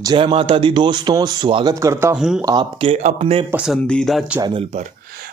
जय माता दी दोस्तों, स्वागत करता हूं आपके अपने पसंदीदा चैनल पर।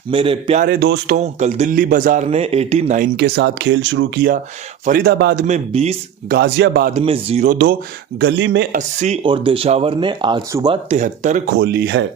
मेरे प्यारे दोस्तों, कल दिल्ली बाजार ने 89 के साथ खेल शुरू किया। फरीदाबाद में 20, गाजियाबाद में 0-2, गली में 80 और देशावर ने आज सुबह 73 खोली है।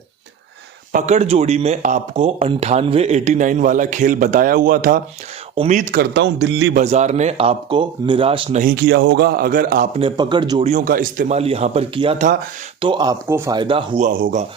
पकड़ जोड़ी में आपको 98 89 वाला खेल बताया हुआ था। उम्मीद करता हूं दिल्ली बाजार ने आपको निराश नहीं किया होगा। अगर आपने पकड़ जोड़ियों का इस्तेमाल यहां पर किया था तो आपको फायदा हुआ होगा।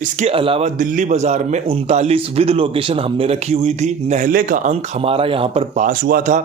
इसके अलावा दिल्ली बाजार में 39 विद लोकेशन हमने रखी हुई थी। नहले का अंक हमारा यहां पर पास हुआ था।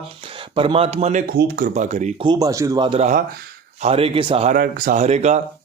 परमात्मा ने खूब कृपा करी, खूब आशीर्वाद रहा। हारे के सहारे का,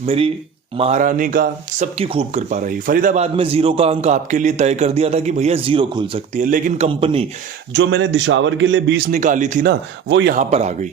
मेरी महारानी का, सबकी खूब कृपा रही। फरीदाबाद में 0 का अंक आपके लिए तय कर दिया था कि भैया 0 खुल सकती है, लेकिन कंपनी जो मैंने दिशावर के लिए 20 निकाली थी ना, वो यहां पर आ गई।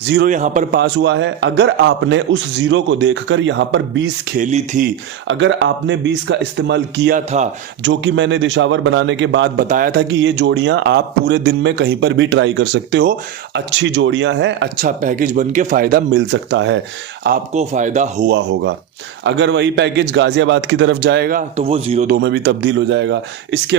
0 यहां पर पास हुआ है। अगर आपने उस 0 को देखकर यहां पर 20 खेली थी, अगर आपने 20 का इस्तेमाल किया था, जो कि मैंने दिशावर बनाने के बाद बताया था कि ये जोड़ियां आप पूरे दिन में कहीं पर भी ट्राई कर सकते हो, अच्छी जोड़ियां हैं, अच्छा पैकेज बन के फायदा मिल सकता है, आपको फायदा हुआ होगा। अगर वही पैकेज गाजियाबाद की तरफ जाएगा तो वो 0-2 में भी तब्दील हो जाएगा। इसके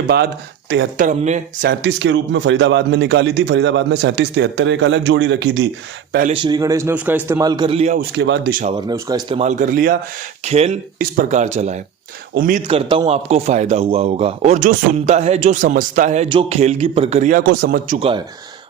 बाद 73 हमने 37 के रूप में फरीदाबाद में निकाली थी। फरीदाबाद में 37-73 एक अलग जोड़ी रखी थी। पहले श्री गणेश ने उसका इस्तेमाल कर लिया, उसके बाद दिशावर ने उसका इस्तेमाल कर लिया। खेल इस प्रकार चला है। उम्मीद करता हूं आपको फायदा हुआ होगा। और जो सुनता है, जो समझता है, जो खेल की प्रक्रिया को समझ चुका है,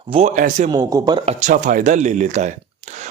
वो ऐसे मौकों पर अच्छा फायदा ले लेता है।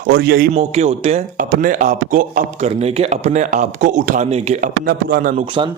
और यही मौके होते हैं अपने आप को अप करने के, अपने आप को उठाने के, अपना पुराना नुकसान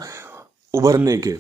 उभरने के।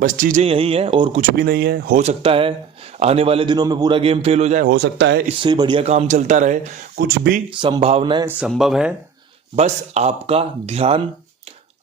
बस चीजें यही हैं और कुछ भी नहीं है। हो सकता है आने वाले दिनों में पूरा गेम फेल हो जाए, हो सकता है इससे ही बढ़िया काम चलता रहे। कुछ भी संभावनाएं संभव है। बस आपका ध्यान,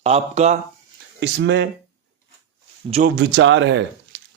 आपका इसमें जो विचार है,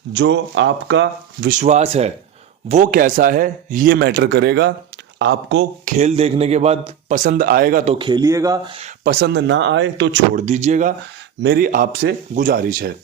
जो आपका विश्वास है, वो कैसा है, ये मैटर करेगा। आपको खेल देखने के बाद पसंद आएगा तो खेलिएगा, पसंद ना आए तो छोड़ दीजिएगा, मेरी आपसे गुजारिश है।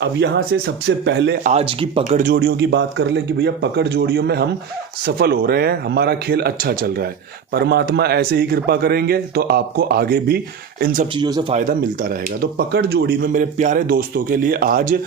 अब यहां से सबसे पहले आज की पकड़ जोड़ियों की बात कर लें कि भैया पकड़ जोड़ियों में हम सफल हो रहे हैं, हमारा खेल अच्छा चल रहा है। परमात्मा ऐसे ही कृपा करेंगे तो आपको आगे भी इन सब चीजों से फायदा मिलता रहेगा। तो पकड़ जोड़ी में मेरे प्यारे दोस्तों के लिए आज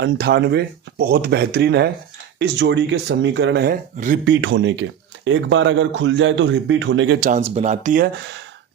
98 बहुत बेहतरीन है। इस जोड़ी के समीकरण है रिपीट होने के। एक बार अगर खुल जाए तो रिपीट होने के चांस बनाती है।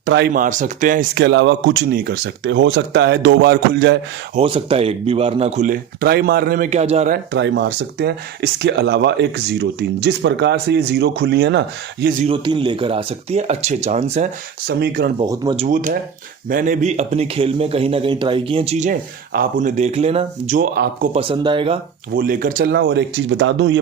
ट्राई मार सकते हैं, इसके अलावा कुछ नहीं कर सकते। हो सकता है 2 बार खुल जाए, हो सकता है 1 भी बार ना खुले। ट्राई मारने में क्या जा रहा है, ट्राई मार सकते हैं। इसके अलावा एक 0-3, जिस प्रकार से ये 0 खुली है ना, ये 0-3 लेकर आ सकती है। अच्छे चांस हैं, समीकरण बहुत मजबूत है। मैंने भी अपनी खेल में कहीं ना कहीं ट्राई की हैं चीजें, आप उन्हें देख लेना। जो आपको पसंद आएगा वो लेकर चलना। और एक चीज बता दूं, ये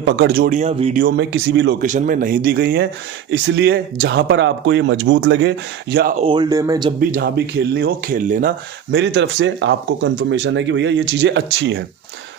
पकड़ जोड़ियां वीडियो में किसी भी लोकेशन में नहीं दी गई हैं, इसलिए जहां पर आपको ये मजबूत लगे या ओल्ड डे में जब भी जहां भी खेलनी हो खेल लेना। मेरी तरफ से आपको कंफर्मेशन है कि भैया ये चीजें अच्छी हैं।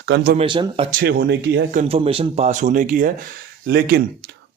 कंफर्मेशन अच्छे होने की है, कंफर्मेशन पास होने की है, लेकिन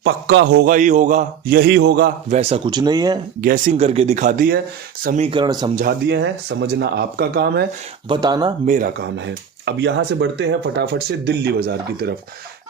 पक्का होगा ही होगा, यही होगा, वैसा कुछ नहीं है। गैसिंग करके दिखा दी है, समीकरण समझा दिए हैं। समझना आपका काम है, बताना मेरा काम है। अब यहां से बढ़ते हैं फटाफट से दिल्ली बाजार की तरफ।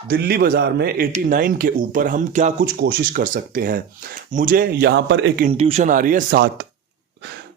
दिल्ली बाजार में 89 के ऊपर हम क्या कुछ कोशिश कर सकते हैं। मुझे यहां पर एक इंट्यूशन आ रही है 7,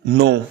9,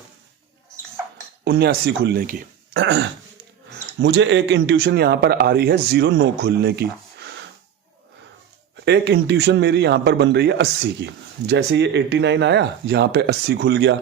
79 खुलने की। मुझे एक इंट्यूशन यहां पर आ रही है 0-9 खुलने की। एक इंट्यूशन मेरी यहां पर बन रही है 80 की। जैसे ये 89 आया, यहां पे 80 खुल गया।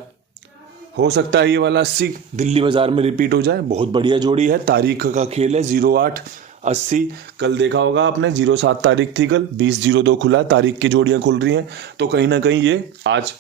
हो सकता है ये वाला 80 दिल्ली बाजार में रिपीट हो जाए। बहुत बढ़िया जोड़ी है, तारीख का खेल है। 08 80 कल देखा होगा आपने, 07 तारीख थी कल, 20-02 खुला। तारीख की जोड़ियां खुल रही हैं, तो कहीं ना कहीं ये आज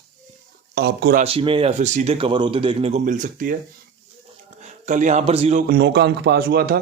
आपको राशि में या फिर सीधे कवर होते देखने को मिल सकती है। कल यहां पर 0-9 का अंक पास हुआ था,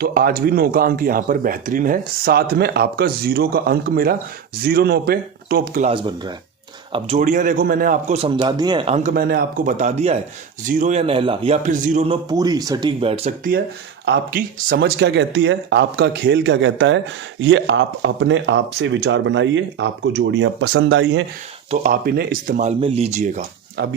तो आज भी 9 का अंक यहां पर बेहतरीन है। साथ में आपका 0 का अंक मेरा 0-9 पे टॉप क्लास बन रहा है। अब जोड़ियां देखो, मैंने आपको समझा दी हैं, अंक मैंने आपको बता दिया है। 0 या नहला या फिर 0-9 पूरी सटीक बैठ सकती है। आपकी समझ क्या कहती है, आपका खेल क्या कहता है, ये आप अपने आप से विचार बनाइए। आपको जोड़ियां पसंद आई हैं तो आप इन्हें इस्तेमाल में लीजिएगा। अब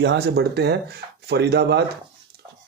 यहां से बढ़ते हैं फरीदाबाद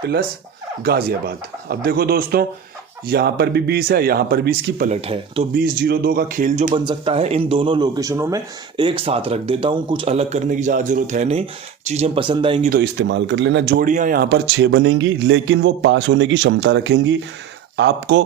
प्लस गाजियाबाद। अब देखो दोस्तों, यहाँ पर भी 20 है, यहाँ पर भी इसकी पलट है, तो 20-02 का खेल जो बन सकता है इन दोनों लोकेशनों में एक साथ रख देता हूँ। कुछ अलग करने की ज़्यादा जरूरत है नहीं, चीज़ें पसंद आएंगी तो इस्तेमाल कर लेना। जोड़ियाँ यहाँ पर 6 बनेंगी, लेकिन वो पास होने की क्षमता रखेंगी। आपको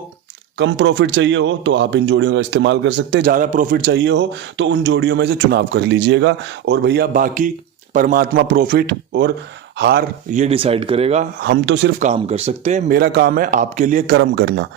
कम प्रॉफिट चाहिए हो तो आप इन जोड़ियों का इस्तेमाल कर सकते हैं, ज़्यादा प्रॉफिट चाहिए हो तो उन जोड़ियों में से चुनाव कर लीजिएगा। और भैया बाकी परमात्मा प्रॉफिट और हार ये डिसाइड करेगा, हम तो सिर्फ काम कर सकते हैं। मेरा काम है आपके लिए कर्म करना,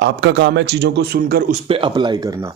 आपका काम है चीज़ों को सुनकर उस पर अप्लाई करना।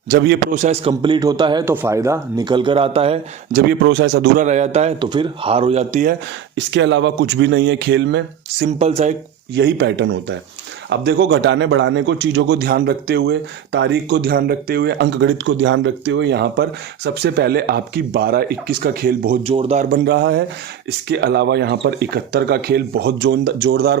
जब ये प्रोसेस कंप्लीट होता है तो फ़ायदा निकल कर आता है, जब ये प्रोसेस अधूरा रह जाता है तो फिर हार हो जाती है। इसके अलावा कुछ भी नहीं है खेल में, सिंपल सा एक यही पैटर्न होता है। अब देखो, घटाने बढ़ाने को, चीज़ों को ध्यान रखते हुए, तारीख को ध्यान रखते हुए, अंकगणित को ध्यान रखते हुए, यहाँ पर सबसे पहले आपकी 12-21 का खेल बहुत जोरदार बन रहा है। इसके अलावा यहाँ पर 71 का खेल बहुत जोरदार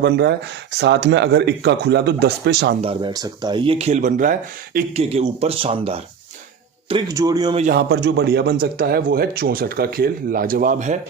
बन रहा है। साथ में अगर इक्का खुला तो 10 पे शानदार बैठ सकता है। ये खेल बन रहा है इक्के के ऊपर शानदार। ट्रिक जोड़ियों में यहाँ पर जो बढ़िया बन सकता है वो है 64 का खेल, लाजवाब है।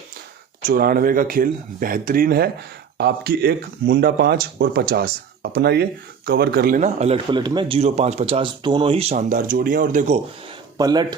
94 का खेल बेहतरीन है। आपकी एक मुंडा 5 और 50 अपना ये कवर कर लेना अलट पलट में। 0, 5, 50 दोनों ही शानदार जोड़ियां। और देखो, पलट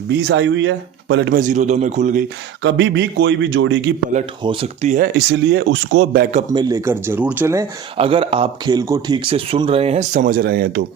20 आई हुई है, पलट में 0-2 में खुल गई। कभी भी कोई भी जोड़ी की पलट हो सकती है, इसलिए उसको बैकअप में लेकर जरूर चलें। अगर आप खेल को ठीक से सुन रहे हैं, समझ रहे हैं तो।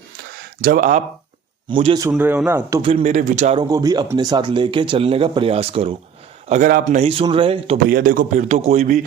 जब आप मुझे सुन रहे हो ना, तो फिर मेरे विचारों को भी अपने साथ लेके चलने का प्रयास करो। अगर आप नहीं सुन रहे तो भैया देखो, फिर तो कोई भी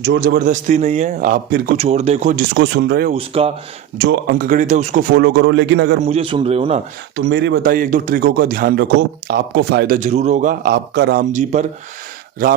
जोर जबरदस्ती नहीं है, आप फिर कुछ और देखो। जिसको सुन रहे हो उसका जो अंकगणित है उसको फॉलो करो। लेकिन अगर मुझे सुन रहे हो ना, तो मेरी बताई 1-2 ट्रिकों का ध्यान रखो, आपको फायदा जरूर होगा। आपका राम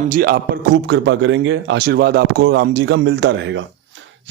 जी आप पर खूब कृपा करेंगे, आशीर्वाद आपको राम जी का मिलता रहेगा।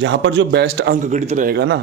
यहाँ पर जो बेस्ट अंकगणित रहेगा ना,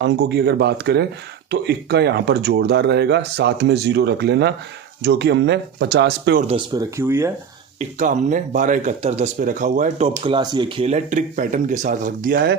अंकों की अगर बात करें तो इक्का यहाँ पर जोरदार रहेगा। साथ में 0 रख लेना, जो कि हमने 50 पे और 10 पे रखी हुई है। इक्का हमने 12, 71, 10 पे रखा हुआ है। टॉप क्लास ये खेल है, ट्रिक पैटर्न के साथ रख दिया है।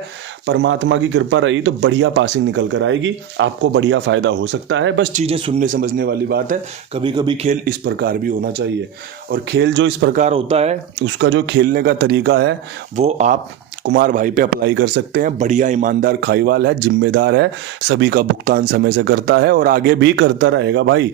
परमात्मा की कृपा रही तो बढ़िया पासिंग निकल कर आएगी, आपको बढ़िया फायदा हो सकता है। बस चीज़ें सुनने समझने वाली बात है। कभी कभी खेल इस प्रकार भी होना चाहिए, और खेल जो इस प्रकार होता है उसका जो खेलने का तरीका है वो आप कुमार भाई पे अप्लाई कर सकते हैं। बढ़िया ईमानदार खाईवाल है, जिम्मेदार है, सभी का भुगतान समय से करता है और आगे भी करता रहेगा। भाई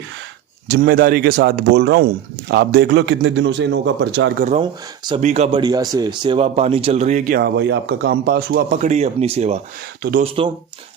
जिम्मेदारी के साथ बोल रहा हूँ, आप देख लो कितने दिनों से इनों का प्रचार कर रहा हूँ। सभी का बढ़िया से सेवा पानी चल रही है कि हाँ भाई आपका काम पास हुआ, पकड़िए अपनी सेवा। तो दोस्तों,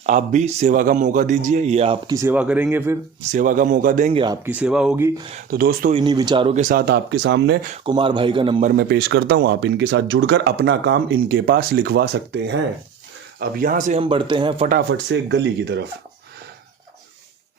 आप भी सेवा का मौका दीजिए, ये आपकी सेवा करेंगे, फिर सेवा का मौका देंगे, आपकी सेवा होगी। तो दोस्तों, इन्हीं विचारों के साथ आपके सामने कुमार भाई का नंबर मैं पेश करता हूँ। आप इनके साथ जुड़कर अपना काम इनके पास लिखवा सकते हैं। अब यहाँ से हम बढ़ते हैं फटाफट से गली की तरफ।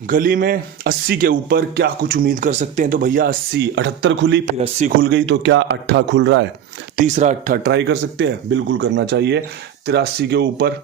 गली में 80 के ऊपर क्या कुछ उम्मीद कर सकते हैं? तो भैया 80, 78 खुली, फिर 80 खुल गई, तो क्या 8 खुल रहा है? तीसरा 8 ट्राई कर सकते हैं, बिल्कुल करना चाहिए। 83 के ऊपर,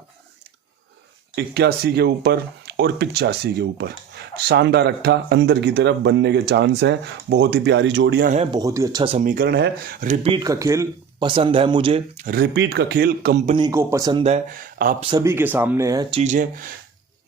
81 के ऊपर और 85 के ऊपर शानदार 8 अंदर की तरफ बनने के चांस हैं। बहुत ही प्यारी जोड़ियां हैं, बहुत ही अच्छा समीकरण है। रिपीट का खेल पसंद है मुझे, रिपीट का खेल कंपनी को पसंद है। आप सभी के सामने है चीज़ें।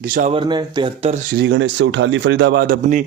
दिशावर ने 73 श्री गणेश से उठा ली फरीदाबाद अपनी,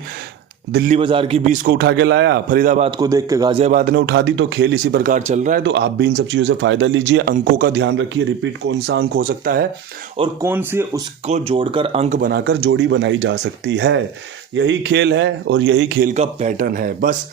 दिल्ली बाजार की 20 को उठा के लाया, फरीदाबाद को देख के गाजियाबाद ने उठा दी। तो खेल इसी प्रकार चल रहा है, तो आप भी इन सब चीज़ों से फायदा लीजिए। अंकों का ध्यान रखिए, रिपीट कौन सा अंक हो सकता है और कौन से उसको जोड़कर अंक बनाकर जोड़ी बनाई जा सकती है। यही खेल है और यही खेल का पैटर्न है। बस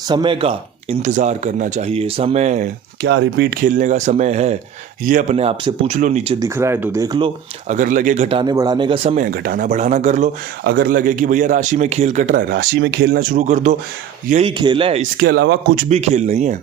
समय का इंतज़ार करना चाहिए। समय क्या, रिपीट खेलने का समय है, ये अपने आप से पूछ लो। नीचे दिख रहा है तो देख लो। अगर लगे घटाने बढ़ाने का समय है, घटाना बढ़ाना कर लो। अगर लगे कि भैया राशि में खेल कट रहा है, राशि में खेलना शुरू कर दो। यही खेल है, इसके अलावा कुछ भी खेल नहीं है।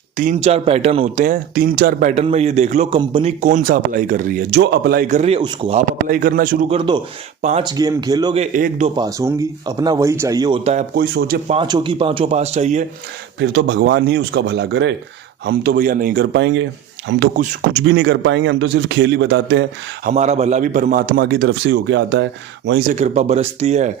3-4 पैटर्न होते हैं, 3-4 पैटर्न में ये देख लो कंपनी कौन सा अप्लाई कर रही है। जो अप्लाई कर रही है उसको आप अप्लाई करना शुरू कर दो। 5 गेम खेलोगे, 1-2 पास होंगी, अपना वही चाहिए होता है। अब कोई सोचे 5 हो कि 5 पास चाहिए, फिर तो भगवान ही उसका भला करे। हम तो भैया नहीं कर पाएंगे, हम तो कुछ भी नहीं कर पाएंगे। हम तो सिर्फ खेल ही बताते हैं। हमारा भला भी परमात्मा की तरफ से होके आता है, वहीं से कृपा बरसती है,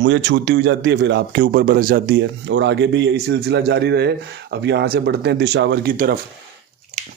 मुझे छूती हुई जाती है, फिर आपके ऊपर बरस जाती है। और आगे भी यही सिलसिला जारी रहे। अब यहाँ से बढ़ते हैं दिशावर की तरफ।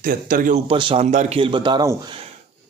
73 के ऊपर शानदार खेल बता रहा हूँ।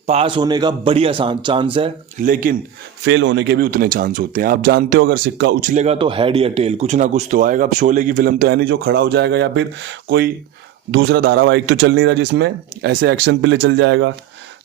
पास होने का बढ़िया चांस है, लेकिन फेल होने के भी उतने चांस होते हैं। आप जानते हो, अगर सिक्का उछलेगा तो हेड या टेल कुछ ना कुछ तो आएगा। अब शोले की फिल्म तो है नहीं जो खड़ा हो जाएगा, या फिर कोई दूसरा धारावाहिक तो चल नहीं रहा जिसमें ऐसे एक्शन पे ले चल जाएगा।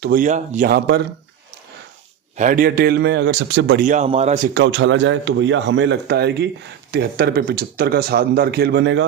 तो भैया यहाँ पर हेड या टेल में अगर सबसे बढ़िया हमारा सिक्का उछाला जाए तो भैया हमें लगता है कि 73 पे 75 का शानदार खेल बनेगा,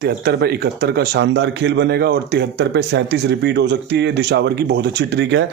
73 पे 71 का शानदार खेल बनेगा और 73 पे 37 रिपीट हो सकती है। ये दिशावर की बहुत अच्छी ट्रिक है।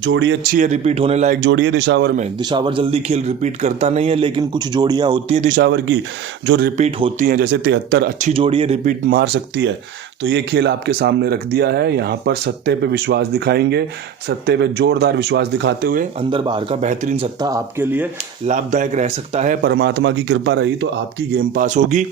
जोड़ी अच्छी है, रिपीट होने लायक जोड़ी है दिशावर में। दिशावर जल्दी खेल रिपीट करता नहीं है, लेकिन कुछ जोड़ियां होती है दिशावर की जो रिपीट होती हैं। जैसे 73 अच्छी जोड़ी है, रिपीट मार सकती है। तो ये खेल आपके सामने रख दिया है। यहाँ पर सत्ते पे विश्वास दिखाएंगे, सत्ते पे जोरदार विश्वास दिखाते हुए अंदर बाहर का बेहतरीन सत्ता आपके लिए लाभदायक रह सकता है। परमात्मा की कृपा रही तो आपकी गेम पास होगी।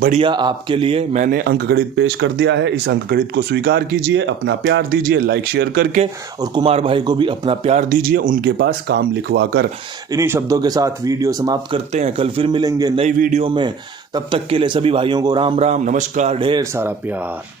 बढ़िया, आपके लिए मैंने अंकगणित पेश कर दिया है। इस अंकगणित को स्वीकार कीजिए, अपना प्यार दीजिए लाइक शेयर करके, और कुमार भाई को भी अपना प्यार दीजिए उनके पास काम लिखवा कर। इन्हीं शब्दों के साथ वीडियो समाप्त करते हैं। कल फिर मिलेंगे नई वीडियो में। तब तक के लिए सभी भाइयों को राम राम, नमस्कार, ढेर सारा प्यार।